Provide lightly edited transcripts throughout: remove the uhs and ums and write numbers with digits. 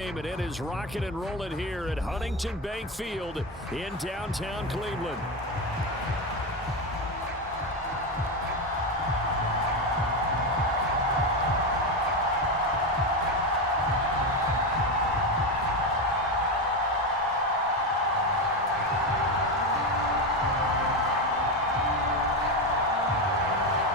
And it is rocking and rolling here at Huntington Bank Field in downtown Cleveland.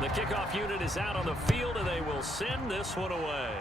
The kickoff unit is out on the field, and they will send this one away.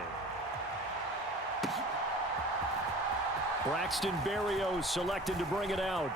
Braxton Berrios selected to bring it out.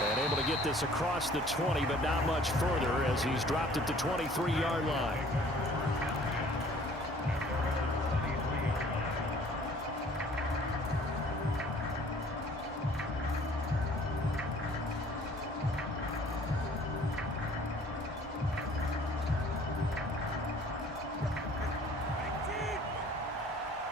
And able to get this across the 20, but not much further as he's dropped it to 23-yard line.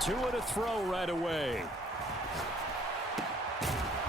Two and a throw right away.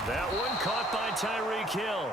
That one caught by Tyreek Hill.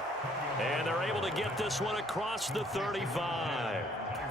And they're able to get this one across the 35.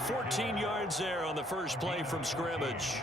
14 yards there on the first play from scrimmage.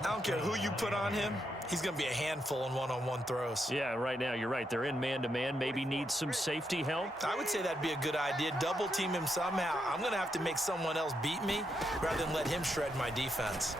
I don't care who you put on him. He's going to be a handful in one-on-one throws. Yeah, right now you're right. They're in man-to-man. Maybe need some safety help. I would say that'd be a good idea. Double team him somehow. I'm going to have to make someone else beat me rather than let him shred my defense.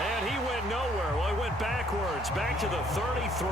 And he went nowhere. Well, he went backwards, back to the 33.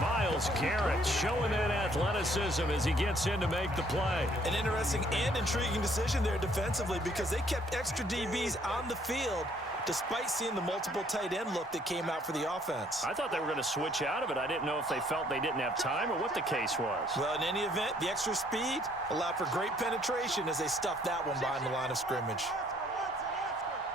Myles Garrett showing that athleticism as he gets in to make the play. An interesting and intriguing decision there defensively because they kept extra DBs on the field despite seeing the multiple tight end look that came out for the offense. I thought they were going to switch out of it. I didn't know if they felt they didn't have time or what the case was. Well, in any event, the extra speed allowed for great penetration as they stuffed that one behind the line of scrimmage.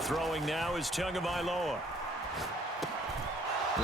Throwing now is Tagovailoa.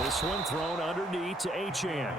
This one thrown underneath to Achane.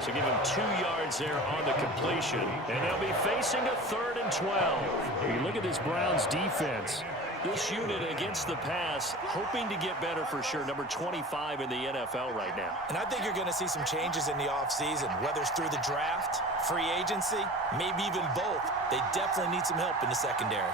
So give him 2 yards there on the completion. And they'll be facing a 3rd and 12. You look at this Browns defense. This unit against the pass, hoping to get better for sure. Number 25 in the NFL right now. And I think you're going to see some changes in the offseason, whether it's through the draft, free agency, maybe even both. They definitely need some help in the secondary.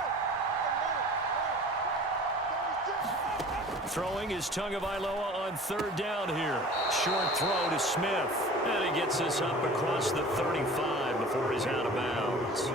Throwing is Tagovailoa on 3rd down here. Short throw to Smith. And he gets this up across the 35 before he's out of bounds.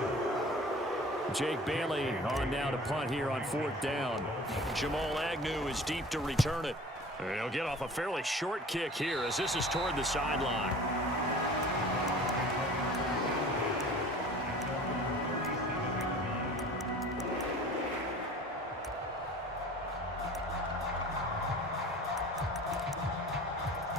Jake Bailey on now to punt here on 4th down. Jamal Agnew is deep to return it. And he'll get off a fairly short kick here as this is toward the sideline.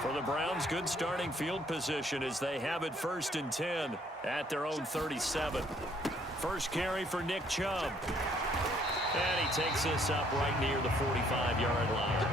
For the Browns, good starting field position as they have it 1st and 10 at their own 37. First carry for Nick Chubb. And he takes this up right near the 45-yard line.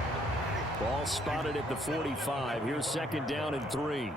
Ball spotted at the 45. Here's 2nd down and 3.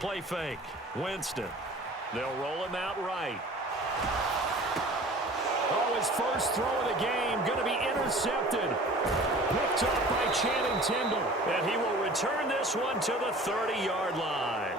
Play fake. Winston. They'll roll him out right. Oh, his first throw of the game going to be intercepted. Picked up by Channing Tindall. And he will return this one to the 30-yard line.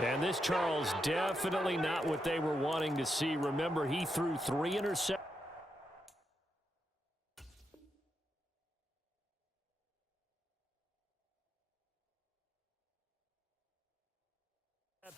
And this, Charles, definitely not what they were wanting to see. Remember, he threw 3 interceptions.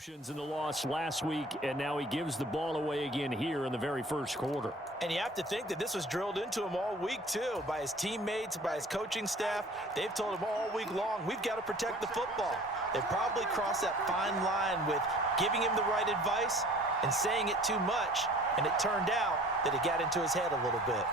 In the loss last week, and now he gives the ball away again here in the very first quarter. And you have to think that this was drilled into him all week, too, by his teammates, by his coaching staff. They've told him all week long, we've got to protect the football. They probably crossed that fine line with giving him the right advice and saying it too much, and it turned out that it got into his head a little bit.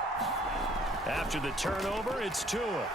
After the turnover, it's Tua.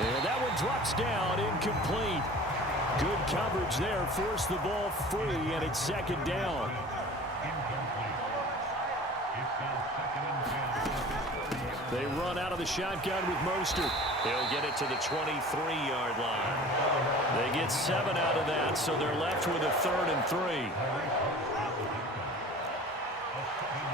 And that one drops down, incomplete. Good coverage there, forced the ball free, and it's 2nd down. They run out of the shotgun with Mostert. He'll get it to the 23-yard line. They get 7 out of that, so they're left with a 3rd and 3.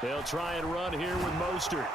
They'll try and run here with Mostert.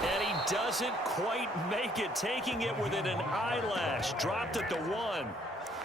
And he doesn't quite make it, taking it within an eyelash. Dropped at the 1.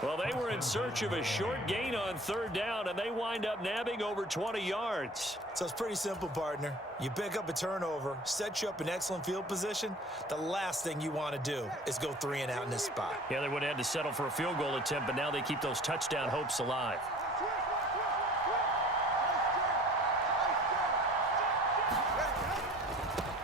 Well, they were in search of a short gain on 3rd down, and they wind up nabbing over 20 yards. So it's pretty simple, partner. You pick up a turnover, set you up in excellent field position. The last thing you want to do is go 3 and out in this spot. Yeah, they would have had to settle for a field goal attempt, but now they keep those touchdown hopes alive.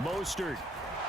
Mostert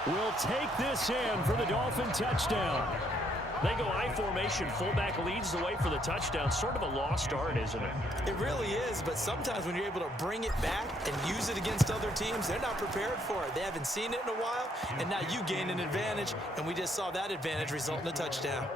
will take this in for the Dolphin touchdown. They go I formation. Fullback leads the way for the touchdown. Sort of a lost art, isn't it? It really is, but sometimes when you're able to bring it back and use it against other teams, they're not prepared for it. They haven't seen it in a while, and now you gain an advantage, and we just saw that advantage result in a touchdown.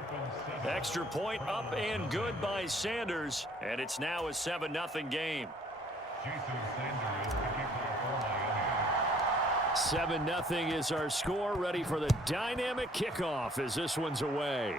Extra point up and good by Sanders, and it's now a 7-0 game. 7-0 is our score. Ready for the dynamic kickoff as this one's away.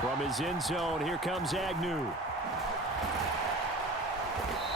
From his end zone, here comes Agnew.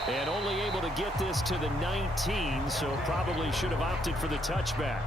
And only able to get this to the 19, so probably should have opted for the touchback.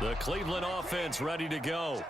The Cleveland offense ready to go.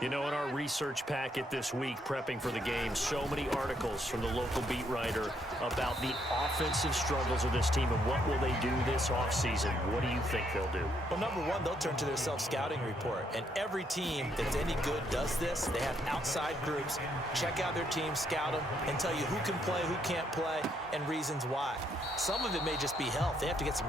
You know, in our research packet this week, prepping for the game, so many articles from the local beat writer about the offensive struggles of this team and what will they do this offseason. What do you think they'll do? Well, number one, they'll turn to their self-scouting report. And every team that's any good does this. They have outside groups, check out their team, scout them, and tell you who can play, who can't play, and reasons why. Some of it may just be health. They have to get some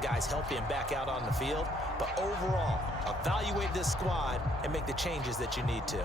guys healthy and back out on the field. But overall, evaluate this squad and make the changes that you need to.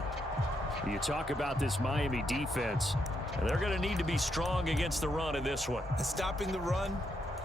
You talk about this Miami defense. And they're going to need to be strong against the run in this one. And stopping the run,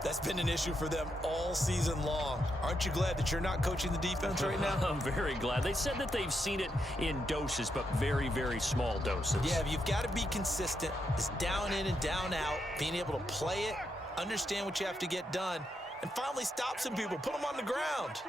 that's been an issue for them all season long. Aren't you glad that you're not coaching the defense right now? I'm very glad. They said that they've seen it in doses, but very, very small doses. Yeah, you've got to be consistent. It's down in and down out, being able to play it, understand what you have to get done, and finally stop some people, put them on the ground.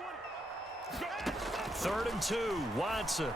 3rd and 2, Watson.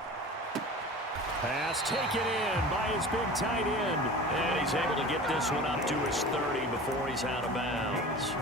Pass taken in by his big tight end. And he's able to get this one up to his 30 before he's out of bounds.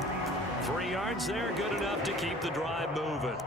3 yards there, good enough to keep the drive moving.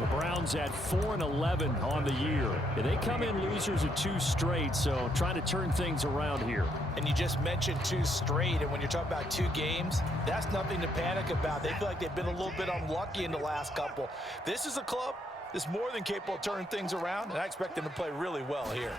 The Browns at 4-11 on the year. They come in losers of 2 straight, so trying to turn things around here. And you just mentioned 2 straight, and when you're talking about 2 games, that's nothing to panic about. They feel like they've been a little bit unlucky in the last couple. This is a club that's more than capable of turning things around, and I expect them to play really well here.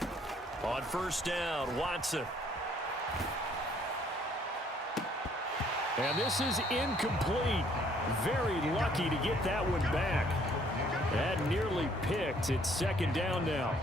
On 1st down, Watson. And this is incomplete. Very lucky to get that one back. That nearly picked. It's 2nd down now.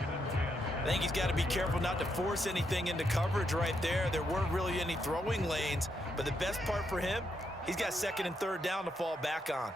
I think he's got to be careful not to force anything into coverage right there. There weren't really any throwing lanes, but the best part for him, he's got 2nd and 3rd down to fall back on.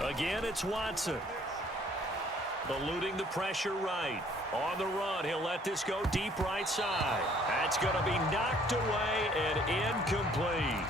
Again, it's Watson. Eluding the pressure right. On the run, he'll let this go deep right side. That's going to be knocked away and incomplete.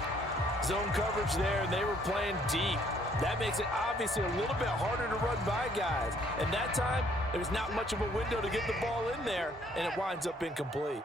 Zone coverage there, and they were playing deep. That makes it obviously a little bit harder to run by guys. And that time, there was not much of a window to get the ball in there, and it winds up incomplete.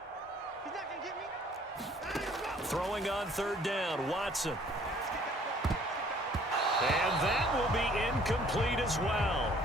Throwing on 3rd down, Watson. And that will be incomplete as well.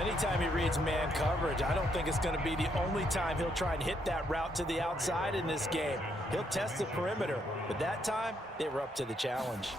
Anytime he reads man coverage, I don't think it's going to be the only time he'll try and hit that route to the outside in this game. He'll test the perimeter, but that time, they were up to the challenge.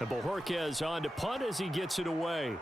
And Bojorquez on to punt as he gets it away.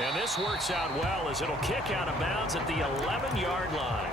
And this works out well as it'll kick out of bounds at the 11-yard line.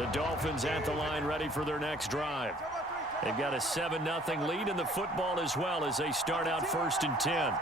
The Dolphins at the line ready for their next drive. They've got a 7-0 lead in the football as well as they start out 1st and 10.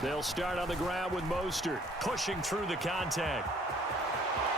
They'll start on the ground with Mostert pushing through the contact.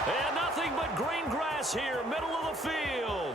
And nothing but green grass here, middle of the field.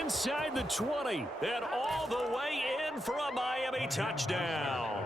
Inside the 20 and all the way in for a Miami touchdown.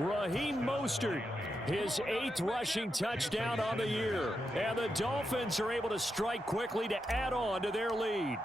Raheem Mostert, his 8th rushing touchdown on the year. And the Dolphins are able to strike quickly to add on to their lead.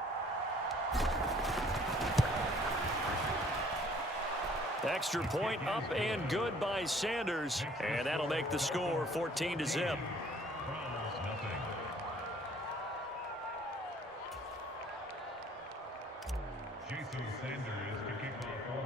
Extra point up and good by Sanders. And that'll make the score 14-0.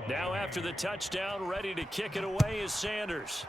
Now after the touchdown, ready to kick it away is Sanders.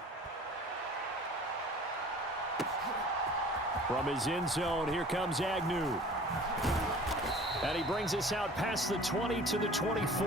From his end zone, here comes Agnew. And he brings us out past the 20 to the 24.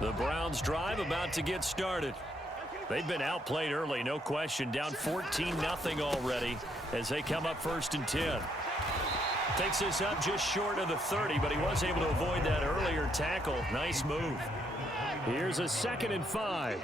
The Browns drive about to get started. They've been outplayed early, no question. Down 14-0 already as they come up 1st and 10. Takes this up just short of the 30, but he was able to avoid that earlier tackle. Nice move. Here's a 2nd and 5.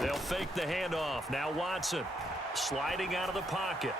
They'll fake the handoff. Now Watson sliding out of the pocket.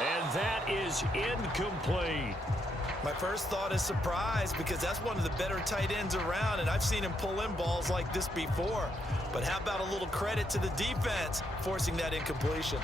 And that is incomplete. My first thought is surprise because that's one of the better tight ends around, and I've seen him pull in balls like this before. But how about a little credit to the defense forcing that incompletion?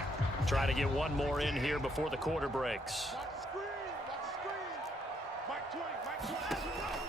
Try to get one more in here before the quarter breaks.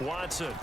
Watson.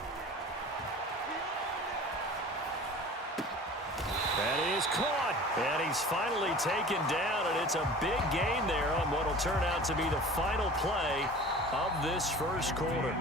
That is caught. And he's finally taken down, and it's a big gain there on what will turn out to be the final play of this first quarter.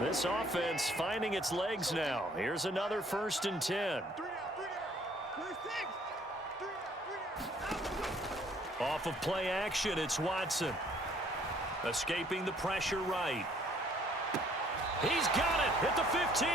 This offense finding its legs now. Here's another 1st and 10. Off of play action, it's Watson. Escaping the pressure right. He's got it at the 15.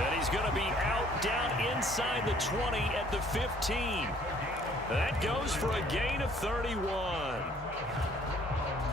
And he's going to be out down inside the 20 at the 15. That goes for a gain of 31.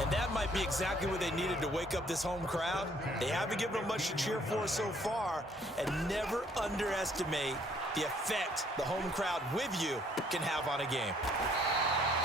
And that might be exactly what they needed to wake up this home crowd. They haven't given them much to cheer for so far, and never underestimate the effect the home crowd with you can have on a game.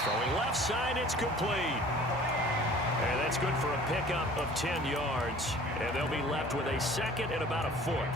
Throwing left side, it's complete. And that's good for a pickup of 10 yards. And they'll be left with a 2nd and about a foot.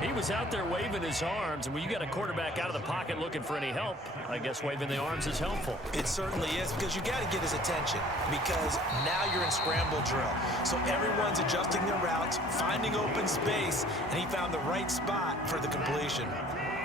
He was out there waving his arms, and when you got a quarterback out of the pocket looking for any help, I guess waving the arms is helpful. It certainly is, because you got to get his attention, because now you're in scramble drill. So everyone's adjusting their routes, finding open space, and he found the right spot for the completion.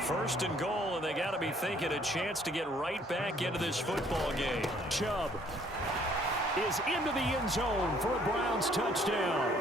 1st and goal, and they got to be thinking a chance to get right back into this football game. Chubb is into the end zone for a Browns touchdown.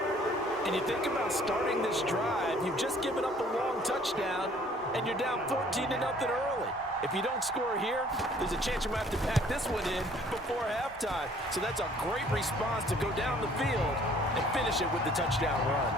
And you think about starting this drive, you've just given up a long touchdown, and you're down 14-0 early. If you don't score here, there's a chance you might have to pack this one in before halftime. So that's a great response to go down the field and finish it with the touchdown run.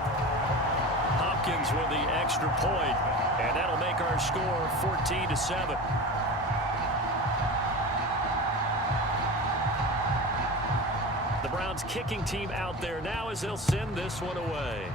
Hopkins with the extra point, and that'll make our score 14-7. The Browns kicking team out there now as they'll send this one away.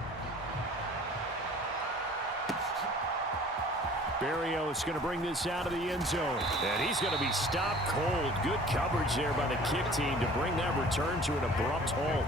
Berrios going to bring this out of the end zone. And he's going to be stopped cold. Good coverage there by the kick team to bring that return to an abrupt halt.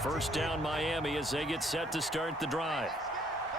First down Miami as they get set to start the drive.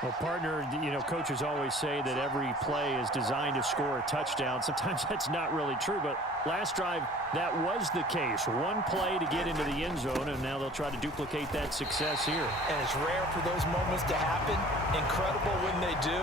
Well, partner, you know, coaches always say that every play is designed to score a touchdown. Sometimes that's not really true, but last drive, that was the case. One play to get into the end zone, and now they'll try to duplicate that success here. And it's rare for those moments to happen. Incredible when they do.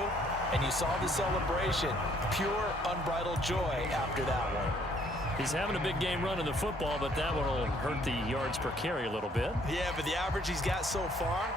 And you saw the celebration. Pure, unbridled joy after that one. He's having a big game running the football, but that one will hurt the yards per carry a little bit. Yeah, but the average he's got so far,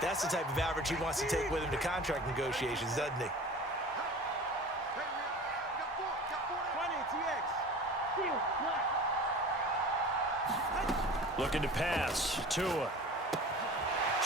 that's the type of average he wants to take with him to contract negotiations, doesn't he? Looking to pass. Tua.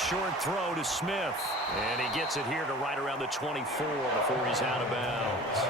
Short throw to Smith. And he gets it here to right around the 24 before he's out of bounds.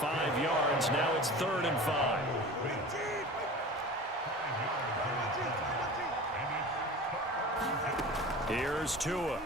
5 yards. Now it's 3rd and 5. Here's Tua.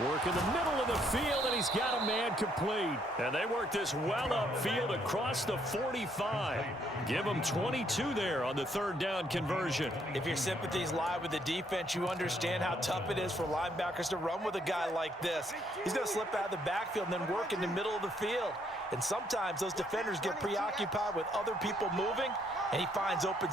Work in the middle of the field, and he's got a man complete. And they work this well upfield across the 45. Give them 22 there on the 3rd down conversion. If your sympathies lie with the defense, you understand how tough it is for linebackers to run with a guy like this. He's going to slip out of the backfield and then work in the middle of the field. And sometimes those defenders get preoccupied with other people moving, and he finds open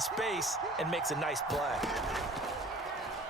space and makes a nice play.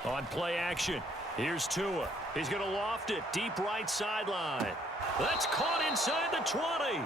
On play action, here's Tua. He's going to loft it deep right sideline. That's caught inside the 20.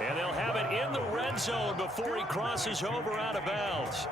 And they'll have it in the red zone before he crosses over out of bounds.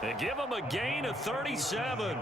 They give him a gain of 37.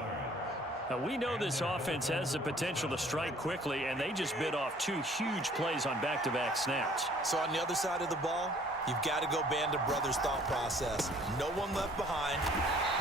Now, we know this offense has the potential to strike quickly, and they just bit off 2 huge plays on back-to-back snaps. So on the other side of the ball, you've got to go band of brothers thought process. No one left behind,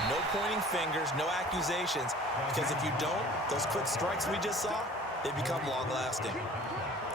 no pointing fingers, no accusations, because if you don't, those quick strikes we just saw, they become long-lasting.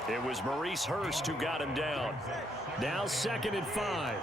It was Maurice Hurst who got him down. Now 2nd and 5.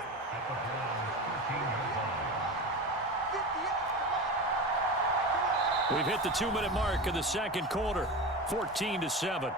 We've hit the 2-minute mark of the 2nd quarter. 14-7.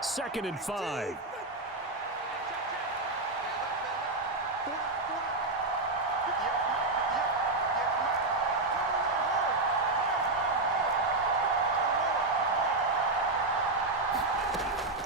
2nd and 5.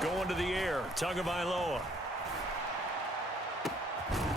Going to the air, Tagovailoa.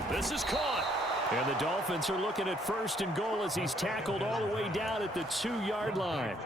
This is caught. And the Dolphins are looking at 1st and goal as he's tackled all the way down at the 2-yard line.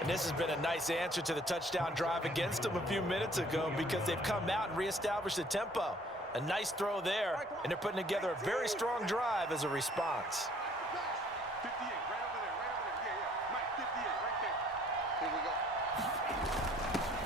And this has been a nice answer to the touchdown drive against them a few minutes ago because they've come out and reestablished the tempo. A nice throw there, and they're putting together a very strong drive as a response.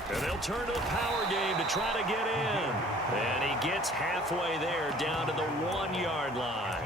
And they'll turn to the power game to try to get in. And he gets halfway there down to the 1-yard line.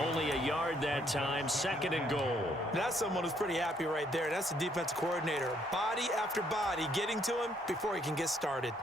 Only a yard that time, 2nd and goal. That's someone who's pretty happy right there. That's the defensive coordinator. Body after body getting to him before he can get started.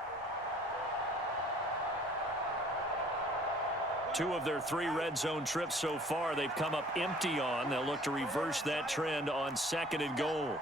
2 of their 3 red zone trips so far they've come up empty on. They'll look to reverse that trend on 2nd and goal.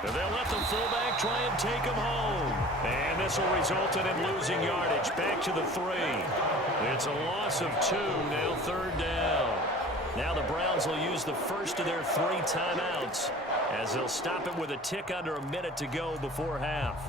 And they'll let the fullback try and take him home. And this will result in him losing yardage. Back to the 3. It's a loss of 2. Now 3rd down. Now the Browns will use the first of their 3 timeouts as they'll stop it with a tick under a minute to go before half.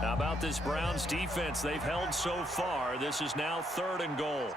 How about this Browns defense they've held so far? This is now 3rd and goal.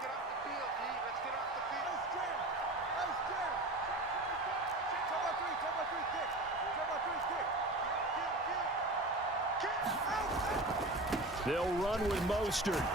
They'll run with Mostert.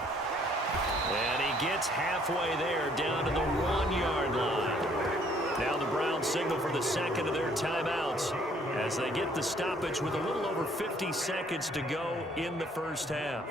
And he gets halfway there down to the 1-yard line. Now the Browns signal for the 2nd of their timeouts as they get the stoppage with a little over 50 seconds to go in the first half.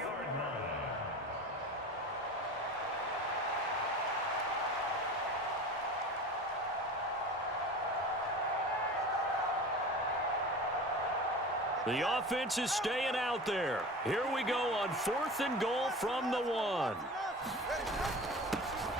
The offense is staying out there. Here we go on 4th and goal from the 1.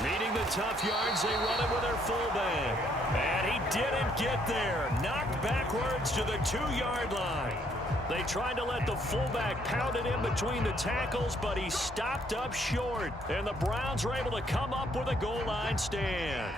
Meeting the tough yards, they run it with their fullback. And he didn't get there. Knocked backwards to the 2-yard line. They tried to let the fullback pound it in between the tackles, but he stopped up short. And the Browns were able to come up with a goal line stand.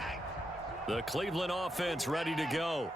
The Cleveland offense ready to go.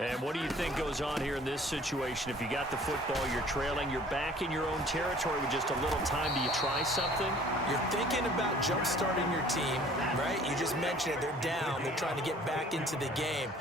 And what do you think goes on here in this situation? If you got the football, you're trailing, you're back in your own territory with just a little time. Do you try something? You're thinking about jump-starting your team, right? You just mentioned it. They're down. They're trying to get back into the game.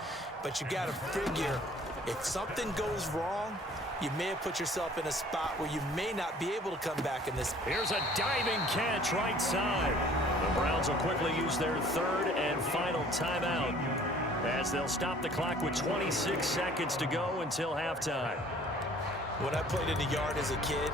But you got to figure, if something goes wrong, you may have put yourself in a spot where you may not be able to come back in this. Here's a diving catch right side. The Browns will quickly use their third and final timeout, as they'll stop the clock with 26 seconds to go until halftime. When I played in the yard as a kid,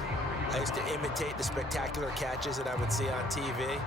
I used to imitate the spectacular catches that I would see on TV.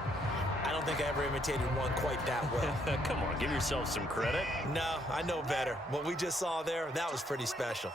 I don't think I ever imitated one quite that well. Come on, give yourself some credit. No, I know better. What we just saw there, that was pretty special.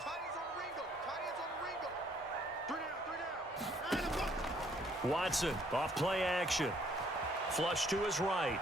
Watson off play action. Flush to his right.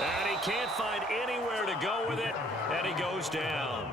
And he can't find anywhere to go with it, and he goes down.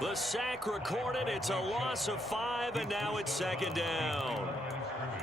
The sack recorded. It's a loss of 5, and now it's second down.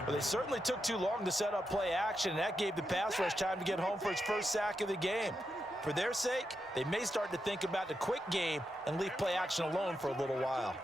Well, they certainly took too long to set up play action, and that gave the pass rush time to get home for its first sack of the game. For their sake, they may start to think about the quick game and leave play action alone for a little while.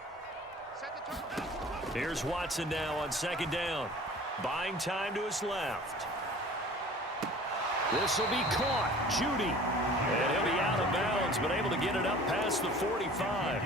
Here's Watson now on second down. Buying time to his left. This will be caught. Judy. And he'll be out of bounds, but able to get it up past the 45.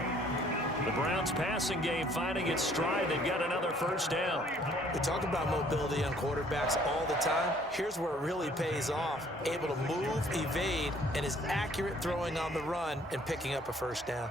The Browns passing game finding its stride. They've got another first down. We talk about mobility on quarterbacks all the time. Here's where it really pays off. Able to move, evade, and is accurate throwing on the run and picking up a first down.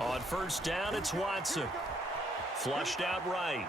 On first down, it's Watson. Flushed out right.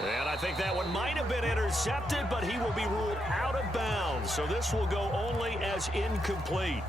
And I think that one might have been intercepted, but he will be ruled out of bounds. So this will go only as incomplete.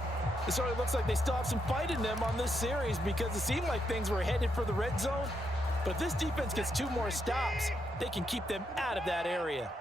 It sort of looks like they still have some fight in them on this series because it seemed like things were headed for the red zone. But if this defense gets 2 more stops, they can keep them out of that area.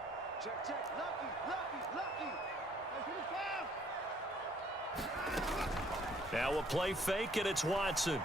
Now a play fake, and it's Watson.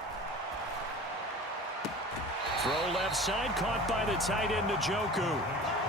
Throw left side, caught by the tight end, Njoku.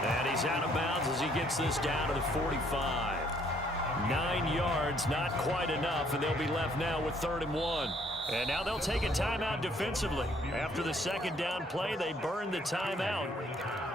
And he's out of bounds as he gets this down to the 45. 9 yards, not quite enough, and they'll be left now with 3rd and 1. And now they'll take a timeout defensively. After the second down play, they burn the timeout,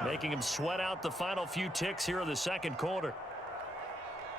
making them sweat out the final few ticks here in the second quarter.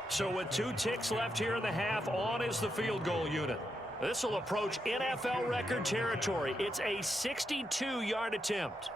So with 2 ticks left here in the half, on is the field goal unit. This will approach NFL record territory. It's a 62-yard attempt.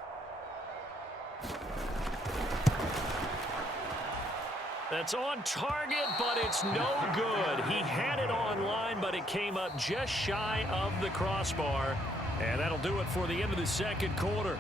That's on target, but it's no good. He had it on line, but it came up just shy of the crossbar. And that'll do it for the end of the second quarter.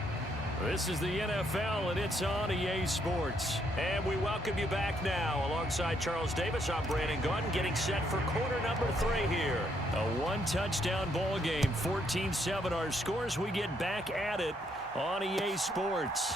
This is the NFL, and it's on EA Sports. And we welcome you back now. Alongside Charles Davis, I'm Brandon Gaudin, getting set for quarter number 3 here. A 1-touchdown ball game, 14-7 our scores. We get back at it on EA Sports.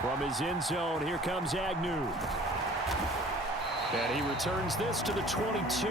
From his end zone, here comes Agnew. And he returns this to the 22.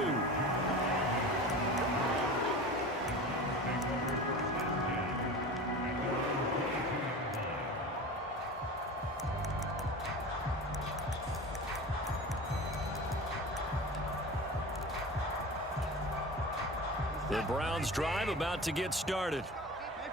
The Browns drive about to get started.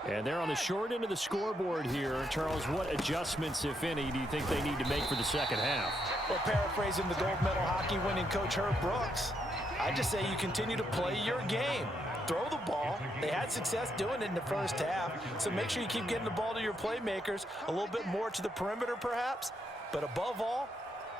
And they're on the short end of the scoreboard here. Charles, what adjustments, if any, do you think they need to make for the second half? Well, paraphrasing the gold medal hockey winning coach Herb Brooks, I just say you continue to play your game. Throw the ball. They had success doing it in the first half, so make sure you keep getting the ball to your playmakers, a little bit more to the perimeter perhaps, but above all,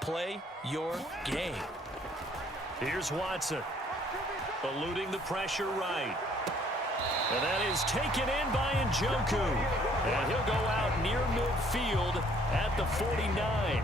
play your game. Here's Watson, eluding the pressure right. And that is taken in by Njoku. And he'll go out near midfield at the 49.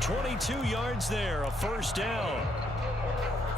22 yards there, a first down.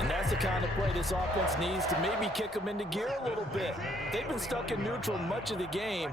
And that's the kind of play this offense needs to maybe kick them into gear a little bit. They've been stuck in neutral much of the game.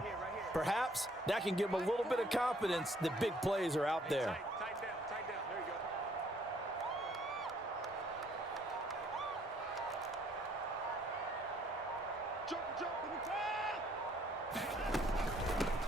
Perhaps that can give them a little bit of confidence that big plays are out there.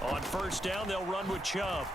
On first down, they'll run with Chubb.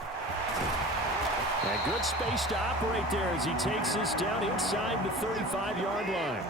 A good space to operate there as he takes this down inside the 35-yard line.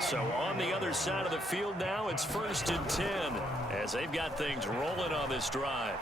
So on the other side of the field now, it's 1st and 10 as they've got things rolling on this drive.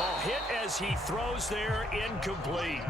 Oh, hit as he throws there, incomplete.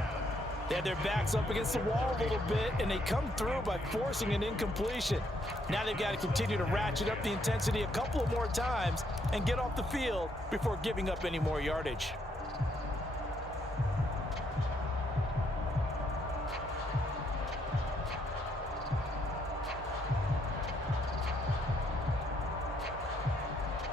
They had their backs up against the wall a little bit, and they come through by forcing an incompletion. Now they've got to continue to ratchet up the intensity a couple of more times and get off the field before giving up any more yardage.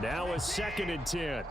Now a 2nd and 10.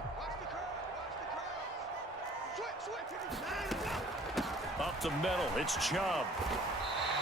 Up the middle, it's Chubb.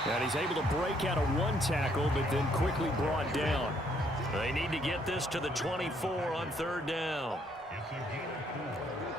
And he's able to break out of one tackle, but then quickly brought down. They need to get this to the 24 on 3rd down.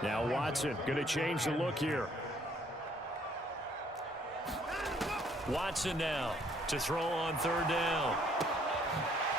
Now Watson going to change the look here. Watson now to throw on 3rd down.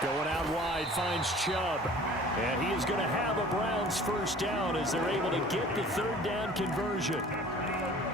Going out wide, finds Chubb. And he is going to have a Browns 1st down as they're able to get the 3rd down conversion.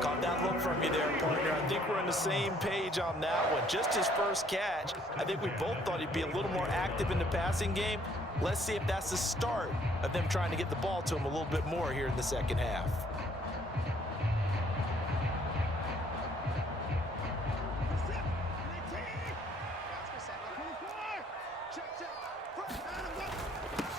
Caught that look from you there, partner. I think we're on the same page on that one. Just his first catch. I think we both thought he'd be a little more active in the passing game. Let's see if that's the start of them trying to get the ball to him a little bit more here in the second half.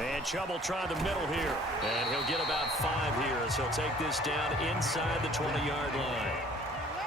And Chubb will try the middle here. And he'll get about 5 here as he'll take this down inside the 20-yard line.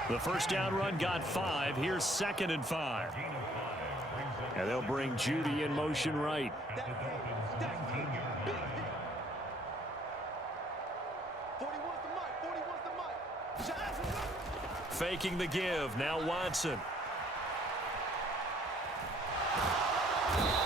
The 1st down run got 5. Here's 2nd and 5. And they'll bring Judy in motion right. Faking the give. Now Watson.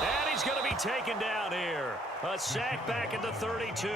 And he's going to be taken down here. A sack back at the 32.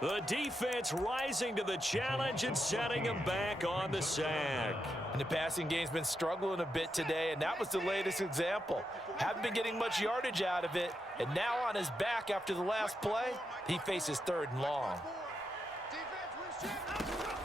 The defense rising to the challenge and setting him back on the sack. And the passing game's been struggling a bit today, and that was the latest example. Haven't been getting much yardage out of it, and now on his back after the last play, he faces 3rd and long.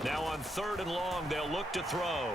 Now on 3rd and long, they'll look to throw.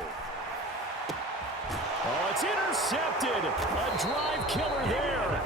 Oh, it's intercepted. A drive killer there.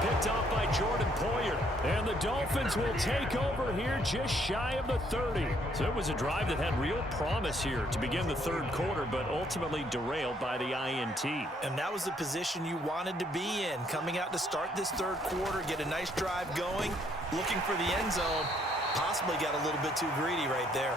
Picked off by Jordan Poyer. And the Dolphins will take over here just shy of the 30. So it was a drive that had real promise here to begin the 3rd quarter, but ultimately derailed by the INT. And that was the position you wanted to be in, coming out to start this 3rd quarter, get a nice drive going, looking for the end zone. Possibly got a little bit too greedy right there.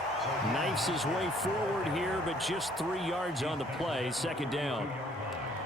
Knifes his way forward here, but just 3 yards on the play. 2nd down.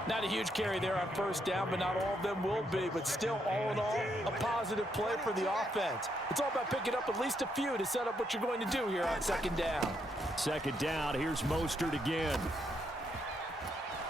Not a huge carry there on 1st down, but not all of them will be. But still, all in all, a positive play for the offense. It's all about picking up at least a few to set up what you're going to do here on 2nd down. 2nd down. Here's Mostert again.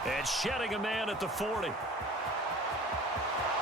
And shedding a man at the 40.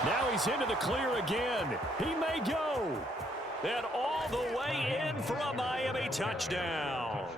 Now he's into the clear again. He may go. And all the way in for a Miami touchdown.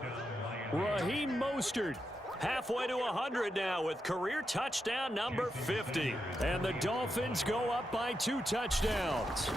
Raheem Mostert. Halfway to 100 now with career touchdown number 50. And the Dolphins go up by 2 touchdowns.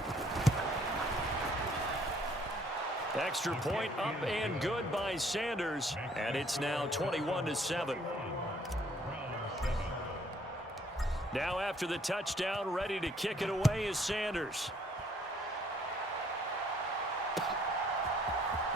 Extra point up and good by Sanders. And it's now 21-7. Now after the touchdown, ready to kick it away is Sanders.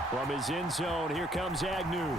From his end zone, here comes Agnew.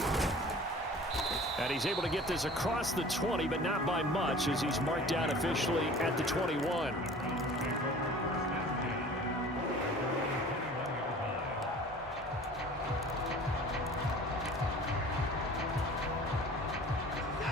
And he's able to get this across the 20, but not by much as he's marked down officially at the 21.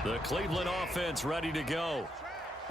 The Cleveland offense ready to go.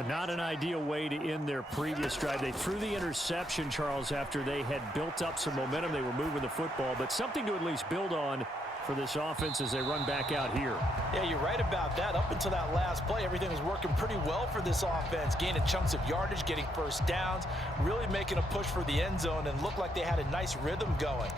Not an ideal way to end their previous drive. They threw the interception, Charles, after they had built up some momentum. They were moving the football, but something to at least build on for this offense as they run back out here. Yeah, you're right about that. Up until that last play, everything was working pretty well for this offense, gaining chunks of yardage, getting first downs, really making a push for the end zone, and looked like they had a nice rhythm going.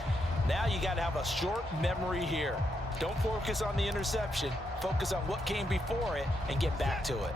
Now you got to have a short memory here. Don't focus on the interception. Focus on what came before it and get back to it.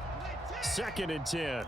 2nd and 10.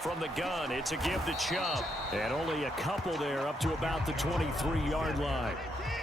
From the gun, it's a give to Chubb. And only a couple there up to about the 23-yard line.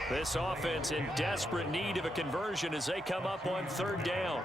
This offense in desperate need of a conversion as they come up on 3rd down.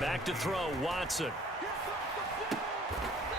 Back to throw, Watson.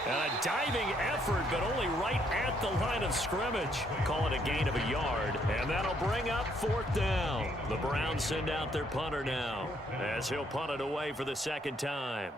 And a diving effort, but only right at the line of scrimmage. Call it a gain of a yard, and that'll bring up 4th down. The Browns send out their punter now as he'll punt it away for the 2nd time.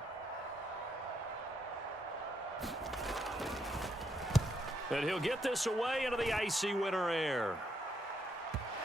And he'll get this away into the icy winter air.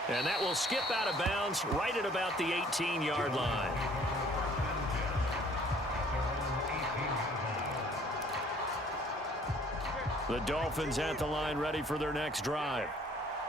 And that will skip out of bounds right at about the 18-yard line. The Dolphins at the line ready for their next drive.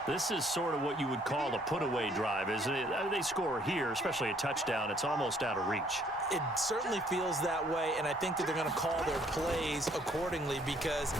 This is sort of what you would call a put-away drive, isn't it? They score here, especially a touchdown. It's almost out of reach. It certainly feels that way, and I think that they're going to call their plays accordingly because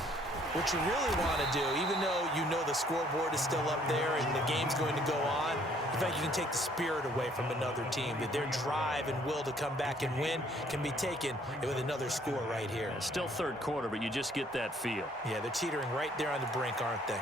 what you really want to do, even though you know the scoreboard is still up there and the game's going to go on, in fact, you can take the spirit away from another team, that their drive and will to come back and win can be taken with another score right here. It's still 3rd quarter, but you just get that feel. Yeah, they're teetering right there on the brink, aren't they?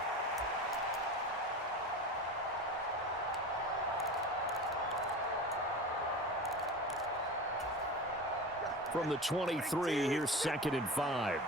From the 23, here's 2nd and 5.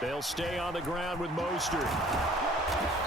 They'll stay on the ground with Mostert.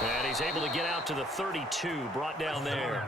And he's able to get out to the 32, brought down there.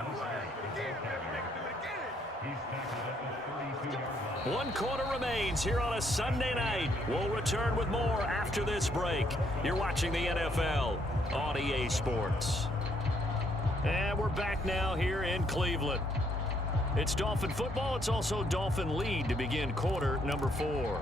1 quarter remains here on a Sunday night. We'll return with more after this break. You're watching the NFL on EA Sports. And we're back now here in Cleveland. It's Dolphin football. It's also Dolphin lead to begin quarter number 4.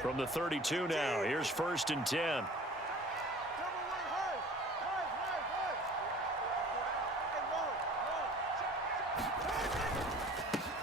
From the 32 now, here's 1st and 10.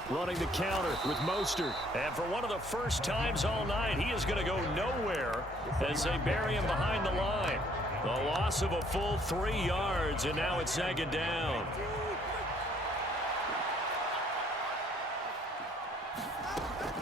Running the counter with Mostert. And for one of the first times all night, he is going to go nowhere as they bury him behind the line. A loss of a full 3 yards, and now it's 2nd down.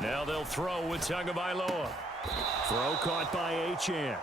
Now they'll throw with Tagovailoa. Throw caught by Achane.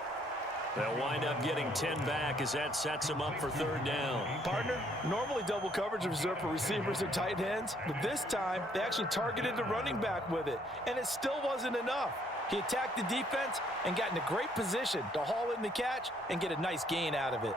They'll wind up getting 10 back as that sets them up for 3rd down. Partner, normally double coverage is reserved for receivers and tight ends, but this time they actually targeted the running back with it, and it still wasn't enough. He attacked the defense and got in a great position to haul in the catch and get a nice gain out of it.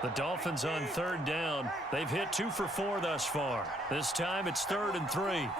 The Dolphins on 3rd down. They've hit 2 for 4 thus far. This time it's 3rd and 3.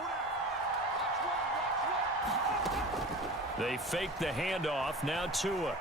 They fake the handoff. Now Tua.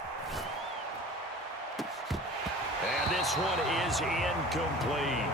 And this one is incomplete.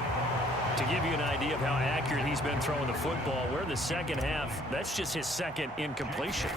To give you an idea of how accurate he's been throwing the football, we're in the 2nd half. That's just his 2nd incompletion.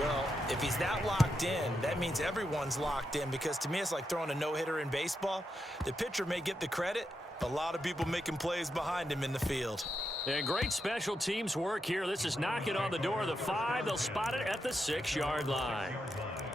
Well, if he's that locked in, that means everyone's locked in, because to me it's like throwing a no-hitter in baseball. The pitcher may get the credit, but a lot of people making plays behind him in the field. And great special teams work here. This is knocking on the door of the 5. They'll spot it at the 6-yard line.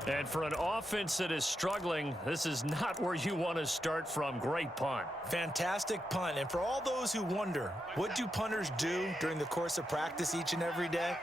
And for an offense that is struggling, this is not where you want to start from. Great punt. Fantastic punt. And for all those who wonder, what do punters do during the course of practice each and every day?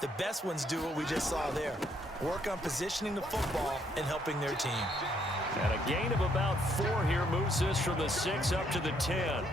The best ones do what we just saw there. Work on positioning the football and helping their team. And a gain of about 4 here moves this from the 6 up to the 10.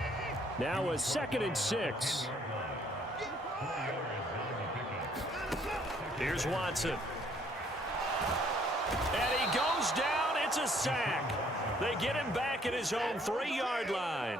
Now a 2nd and 6. Here's Watson. And he goes down. It's a sack. They get him back at his own 3-yard line.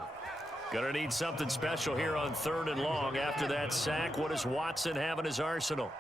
Gonna need something special here on 3rd and long after that sack. What does Watson have in his arsenal?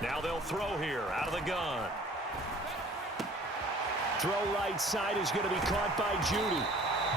Now they'll throw here out of the gun. Throw right side is going to be caught by Judy.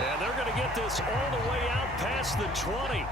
And they're going to get this all the way out past the 20.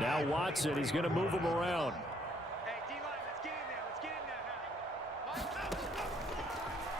Now Watson is going to move him around.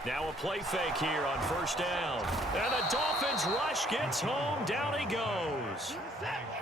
Now a play fake here on first down. And the Dolphins rush gets home. Down he goes.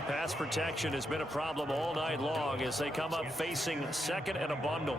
Pass protection has been a problem all night long as they come up facing second and a bundle.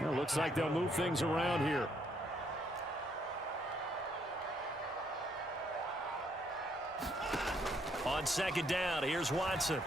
Well, looks like they'll move things around here. On second down, here's Watson.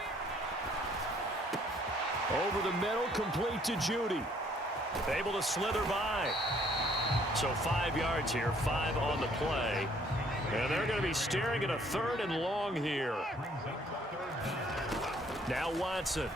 Over the middle, complete to Judy. Able to slither by. So 5 yards here, 5 on the play. And they're going to be staring at a 3rd and long here. Now Watson.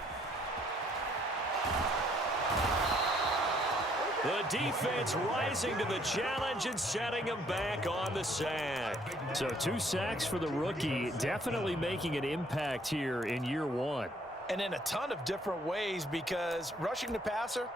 The defense rising to the challenge and setting him back on the sack. So 2 sacks for the rookie, definitely making an impact here in year 1. And in a ton of different ways, because rushing the passer,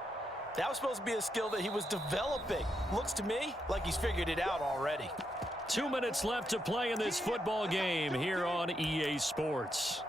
that was supposed to be a skill that he was developing. Looks to me like he's figured it out already. 2 minutes left to play in this football game here on EA Sports.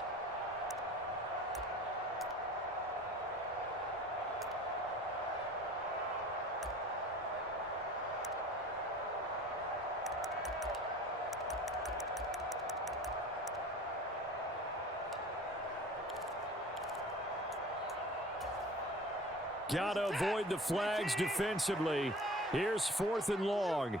Got to avoid the flags defensively. Here's 4th and long.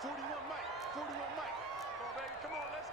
41 Mike. 41 Mike. Come on, baby. Come on, let's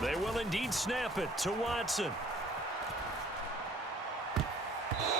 go. They will indeed snap it to Watson.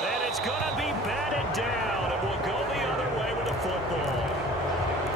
And it's going to be batted down, and will go the other way with the football.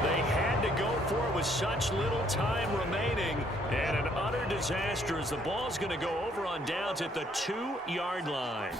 They had to go for it with such little time remaining, and an utter disaster as the ball's going to go over on downs at the 2-yard line.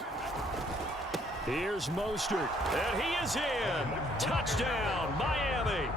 Here's Mostert. And he is in. Touchdown, Miami.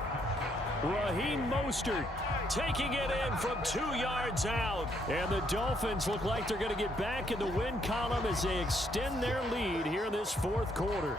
Raheem Mostert taking it in from 2 yards out. And the Dolphins look like they're going to get back in the win column as they extend their lead here in this 4th quarter.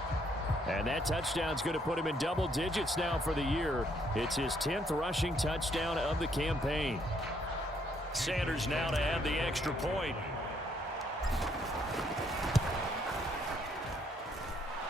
And that touchdown's going to put him in double digits now for the year. It's his 10th rushing touchdown of the campaign. Sanders now to add the extra point.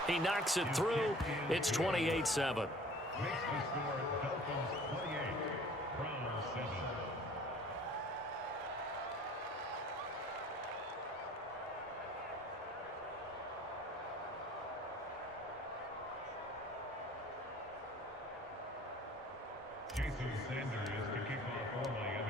He knocks it through. It's 28-7.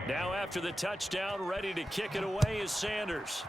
Now after the touchdown, ready to kick it away is Sanders.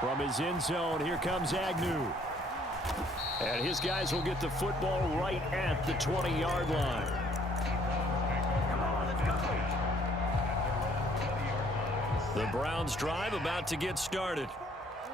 From his end zone, here comes Agnew. And his guys will get the football right at the 20-yard line. The Browns drive about to get started.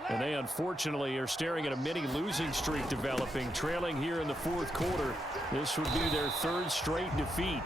And they unfortunately are staring at a mini losing streak developing, trailing here in the 4th quarter. This would be their 3rd straight defeat.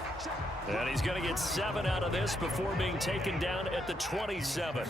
And he's going to get 7 out of this before being taken down at the 27.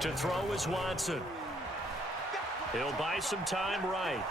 To throw is Watson. He'll buy some time right.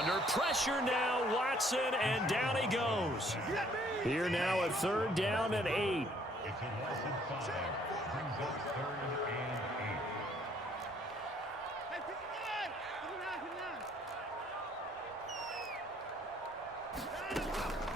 Under pressure now, Watson, and down he goes. Here now a 3rd down and 8.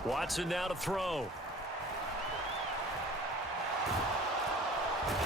Watson now to throw.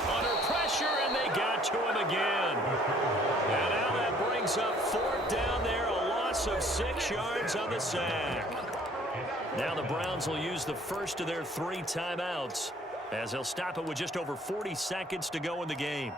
Under pressure, and they got to him again. And now that brings up 4th down there, a loss of 6 yards on the sack. Now the Browns will use the first of their 3 timeouts as they'll stop it with just over 40 seconds to go in the game.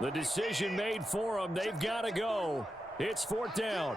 The decision made for them. They've got to go. It's 4th down.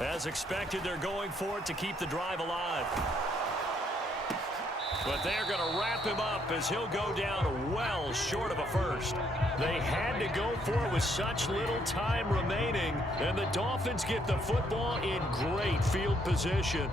As expected, they're going for it to keep the drive alive. But they're going to wrap him up as he'll go down well short of a first. They had to go for it with such little time remaining, and the Dolphins get the football in great field position.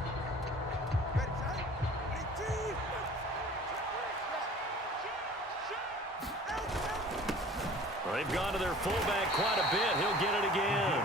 They've gone to their fullback quite a bit. He'll get it again.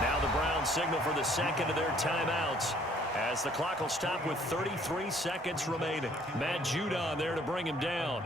Now the Browns signal for the second of their timeouts as the clock will stop with 33 seconds remaining. Matt Judon there to bring him down.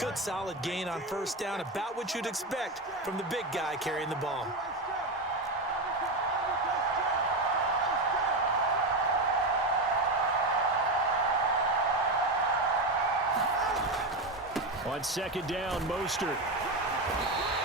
Good solid gain on first down, about what you'd expect from the big guy carrying the ball. On second down, Mostert.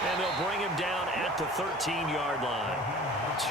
And they'll bring him down at the 13-yard line.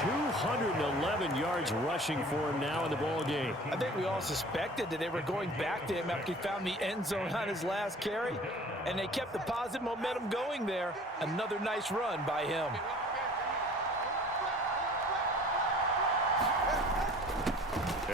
211 yards rushing for him now in the ball game. I think we all suspected that they were going back to him after he found the end zone on his last carry, and they kept the positive momentum going there. Another nice run by him.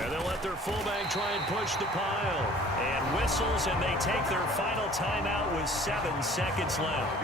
And they'll let their fullback try and push the pile. And whistles, and they take their final timeout with 7 seconds left.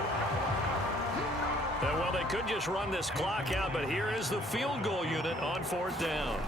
And, well, they could just run this clock out, but here is the field goal unit on fourth down.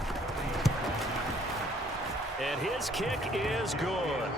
And his kick is good.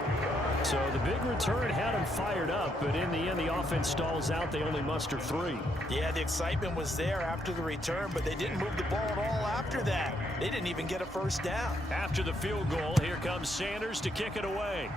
So the big return had him fired up, but in the end, the offense stalls out. They only muster 3. Yeah, the excitement was there after the return, but they didn't move the ball at all after that. They didn't even get a first down. After the field goal, here comes Sanders to kick it away.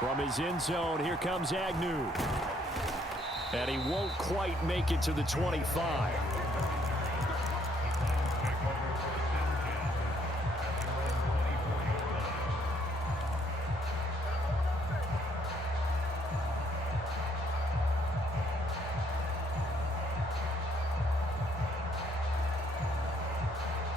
From his end zone, here comes Agnew. And he won't quite make it to the 25.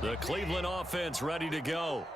The Cleveland offense ready to go.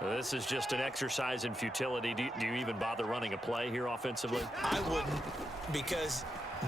This is just an exercise in futility. Do you even bother running a play here offensively? I wouldn't, because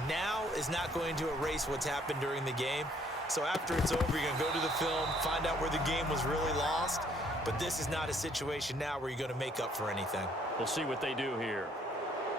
now is not going to erase what's happened during the game. So after it's over, you're going to go to the film, find out where the game was really lost. But this is not a situation now where you're going to make up for anything. We'll see what they do here.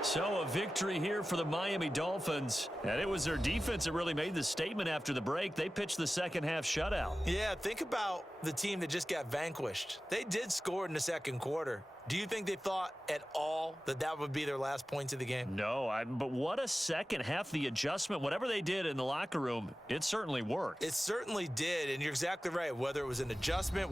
So a victory here for the Miami Dolphins. And it was their defense that really made the statement after the break. They pitched the second half shutout. Yeah, think about the team that just got vanquished. They did score in the second quarter. Do you think they thought at all that that would be their last points of the game? No, but what a second half. The adjustment, whatever they did in the locker room, it certainly worked. It certainly did, and you're exactly right. Whether it was an adjustment,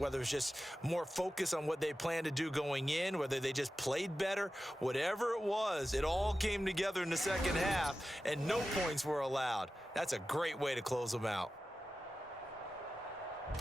whether it was just more focus on what they planned to do going in, whether they just played better, whatever it was, it all came together in the second half, and no points were allowed. That's a great way to close them out.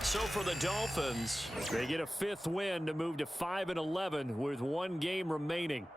So for the Dolphins, they get a 5th win to move to 5-11 with 1 game remaining.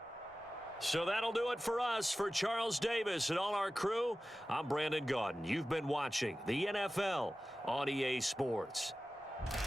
So that'll do it for us. For Charles Davis and all our crew, I'm Brandon Gaudin. You've been watching the NFL on EA Sports.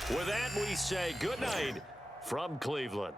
With that, we say good night from Cleveland.